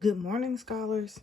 Good morning, scholars.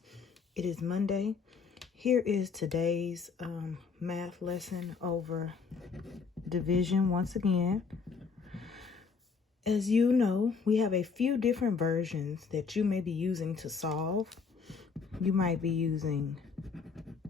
It is Monday. Here is today's math lesson over division once again. As you know, we have a few different versions that you may be using to solve. You might be using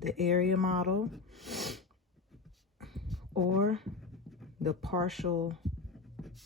the area model or the partial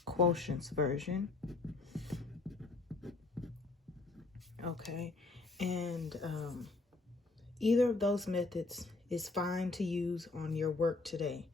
quotients version. Okay, and either of those methods is fine to use on your work today.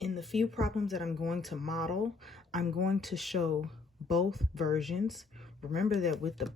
In the few problems that I'm going to model, I'm going to show both versions. Remember that with the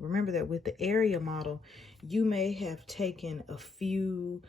remember that with the area model, you may have taken a few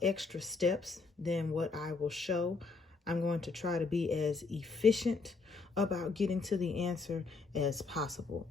extra steps than what I will show. I'm going to try to be as efficient about getting to the answer as possible.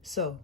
So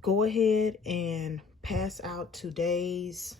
go ahead and pass out today's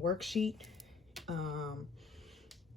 worksheet.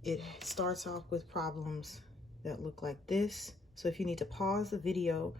It starts off with problems that look like this. So if you need to pause the video,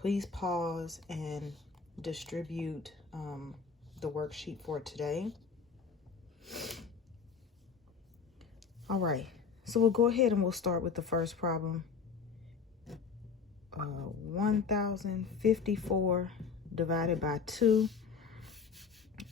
please pause and distribute the worksheet for today. All right, so we'll go ahead and we'll start with the first problem. 1054 divided by 2.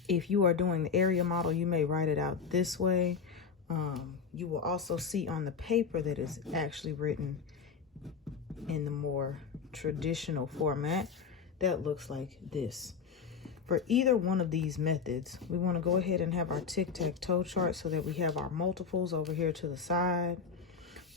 If you are doing the area model, you may write it out this way. You will also see on the paper that is actually written in the more traditional format that looks like this. For either one of these methods, we want to go ahead and have our tic-tac-toe chart so that we have our multiples over here to the side.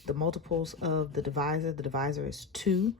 The multiples of the divisor is 2,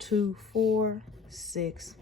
2, 4, 6,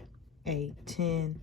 8, 10,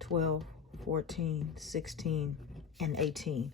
12, 14, 16, and 18.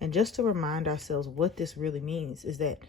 And just to remind ourselves what this really means is that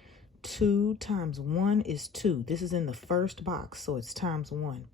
2 times 1 is 2. This is in the first box, so it's times 1.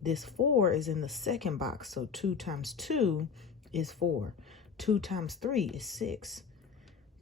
This 4 is in the second box, so 2 times 2 is 4. 2 times 3 is 6.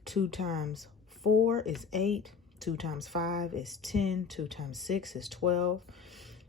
2 times 4 is 8. 2 times 5 is 10. 2 times 6 is 12.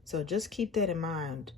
So just keep that in mind.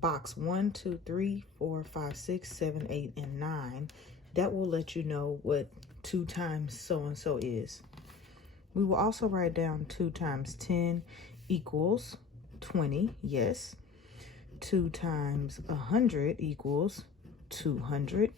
Box 1, 2, 3, 4, 5, 6, 7, 8, and 9. That will let you know what 2 times so-and-so is. We will also write down 2 times 10 equals 20, yes. 2 times 100 equals 200.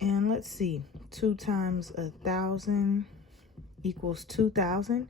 And let's see, 2 times 1,000 equals 2,000.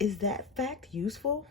Is that fact useful?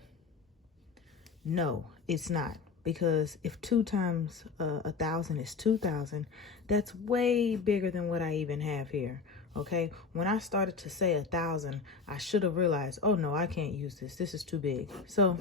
No, it's not. Because if 2 times 1,000 is 2,000, that's way bigger than what I even have here. Okay, when I started to say 1,000, I should have realized, oh no, I can't use this. This is too big. So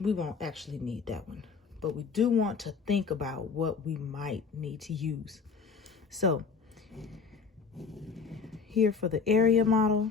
we won't actually need that one. But we do want to think about what we might need to use. So here for the area model,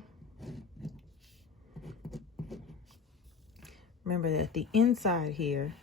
remember that the inside here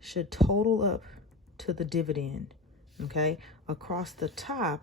should total up to the dividend, okay? Across the top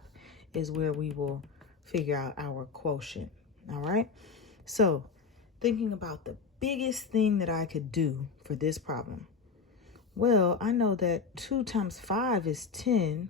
is where we will figure out our quotient, all right? So thinking about the biggest thing that I could do for this problem. Well, I know that 2 times 5 is 10.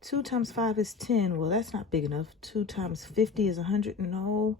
2 times 5 is 10. Well, that's not big enough. 2 times 50 is 100. No.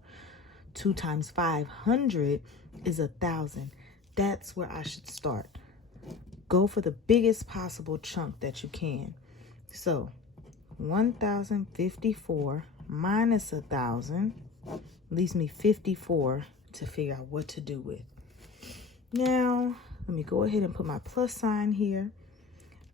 2 times 500 is 1,000. That's where I should start. Go for the biggest possible chunk that you can. So 1,054 minus 1,000 leaves me 54 to figure out what to do with. Now, let me go ahead and put my plus sign here.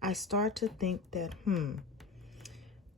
I start to think that,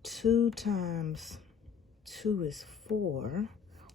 2 times 2 is 4.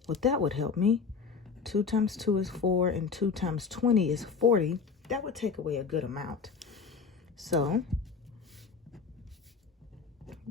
Well, that would help me. 2 times 2 is 4, and 2 times 20 is 40. That would take away a good amount. So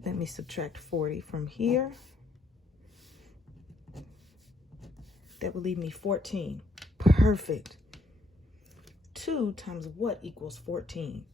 let me subtract 40 from here. That will leave me 14. Perfect. 2 times what equals 14?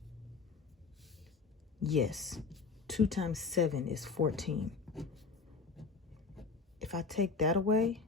Yes, 2 times 7 is 14. If I take that away,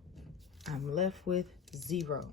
I'm left with 0.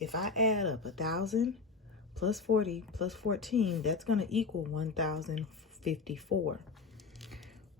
if I add up 1,000 plus 40 plus 14, that's going to equal 1,054.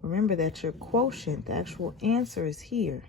Remember that your quotient, the actual answer, is here.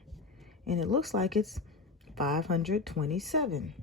And it looks like it's 527.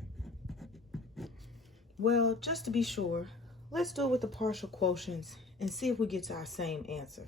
Well, just to be sure, let's do it with the partial quotients and see if we get to our same answer.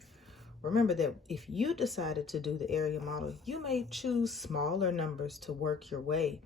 Remember that if you decided to do the area model, you may choose smaller numbers to work your way,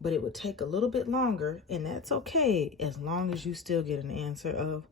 but it would take a little bit longer, and that's okay as long as you still get an answer of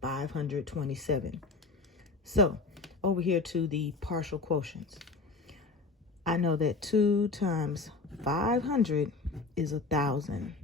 527. So over here to the partial quotients. I know that 2 times 500 is 1,000.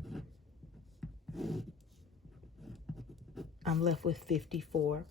I'm left with 54.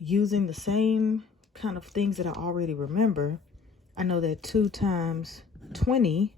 Using the same kind of things that I already remember, I know that 2 times 20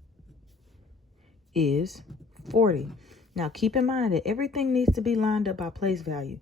is 40. Now keep in mind that everything needs to be lined up by place value.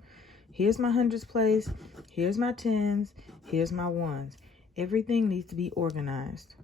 Here's my hundreds place, here's my tens, here's my ones. Everything needs to be organized.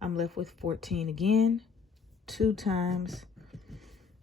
I'm left with 14 again. 2 times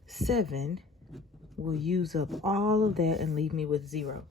7 will use up all of that and leave me with 0.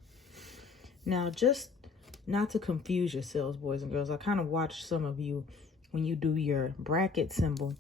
Now, just not to confuse yourselves, boys and girls, I kind of watch some of you when you do your bracket symbol.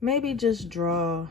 Maybe just draw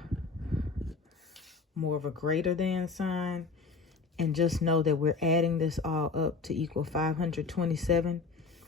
more of a greater than sign and just know that we're adding this all up to equal 527.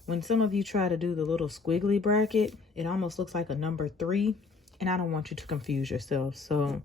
When some of you try to do the little squiggly bracket, it almost looks like a number 3, and I don't want you to confuse yourselves. So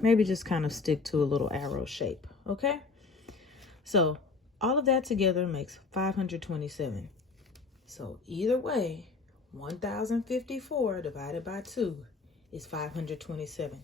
maybe just kind of stick to a little arrow shape, okay? So all of that together makes 527. So either way, 1,054 divided by 2 is 527.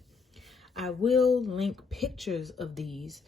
I will link pictures of these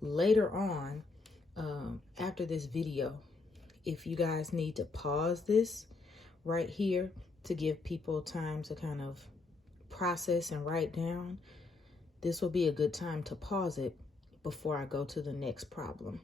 later on after this video. If you guys need to pause this right here to give people time to kind of process and write down, this will be a good time to pause it before I go to the next problem.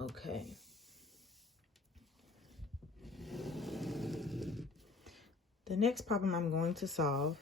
Okay. The next problem I'm going to solve,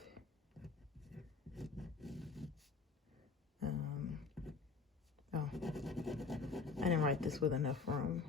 I didn't write this with enough room.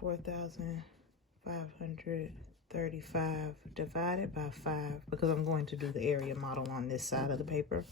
4,535 divided by 5, because I'm going to do the area model on this side of the paper.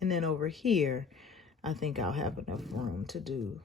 And then over here, I think I'll have enough room to do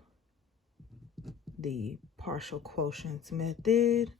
the partial quotients method.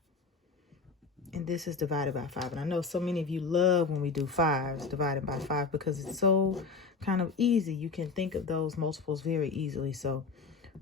And this is divided by 5. And I know so many of you love when we do 5s divided by 5 because it's so kind of easy. You can think of those multiples very easily. So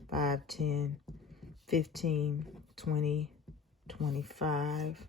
5, 10, 15, 20, 25,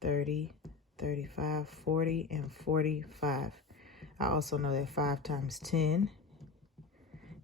30, 35, 40, and 45. I also know that 5 times 10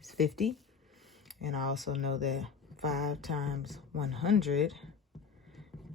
is 50. And I also know that 5 times 100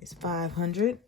is 500.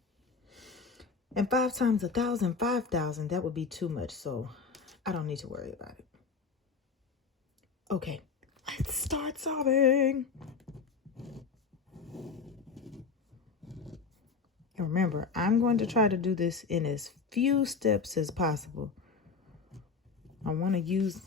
And 5 times 1,000, 5,000, that would be too much. So I don't need to worry about it. Okay, let's start solving. And remember, I'm going to try to do this in as few steps as possible. I want to use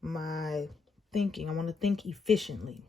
my thinking. I want to think efficiently.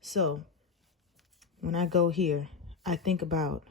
So when I go here, I think about,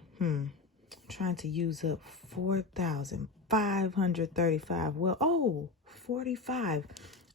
trying to use up 4,535. Well, 45.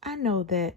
I know that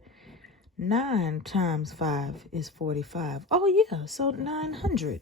9 times 5 is 45. Oh, yeah, so 900.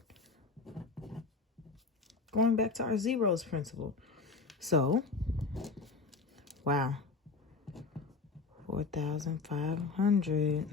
Going back to our zeros principle. So, wow, 4,500.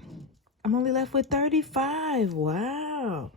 I'm only left with 35. Wow.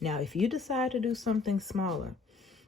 Now, if you decide to do something smaller,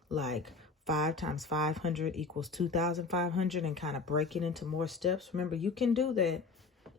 like 5 times 500 equals 2,500 and kind of break it into more steps, remember, you can do that,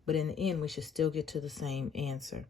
but in the end, we should still get to the same answer.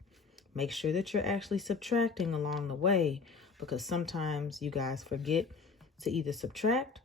Make sure that you're actually subtracting along the way, because sometimes you guys forget to either subtract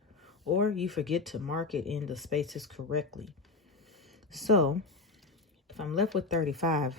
or you forget to mark it in the spaces correctly. So if I'm left with 35,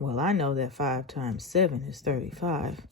Well, I know that 5 times 7 is 35.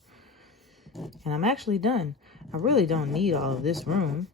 And I'm actually done. I really don't need all of this room.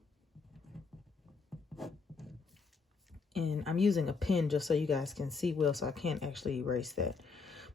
And I'm using a pen just so you guys can see well, so I can't actually erase that.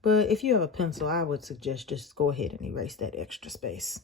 But if you have a pencil, I would suggest just go ahead and erase that extra space.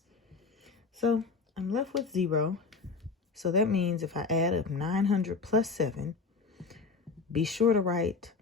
So I'm left with 0. So that means if I add up 900 plus 7, be sure to write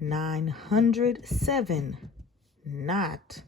907, not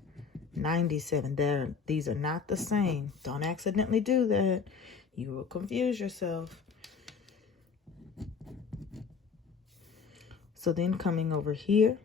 97. These are not the same. Don't accidentally do that. You will confuse yourself. So then coming over here,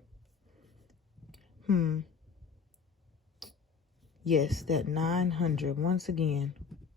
yes, that 900 once again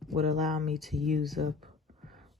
would allow me to use up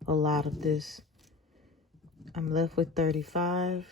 a lot of this. I'm left with 35.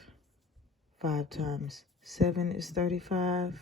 5 times 7 is 35.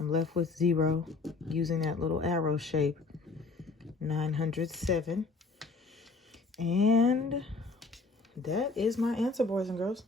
I'm left with 0 using that little arrow shape. 907. And that is my answer, boys and girls.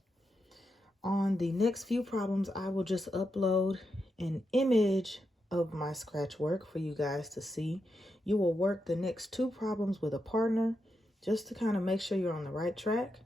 On the next few problems, I will just upload an image of my scratch work for you guys to see. You will work the next 2 problems with a partner just to kind of make sure you're on the right track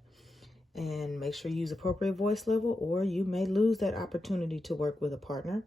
and make sure you use appropriate voice level, or you may lose that opportunity to work with a partner.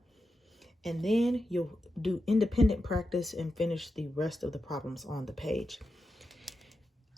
And then you'll do independent practice and finish the rest of the problems on the page.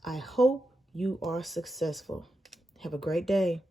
I hope you are successful. Have a great day.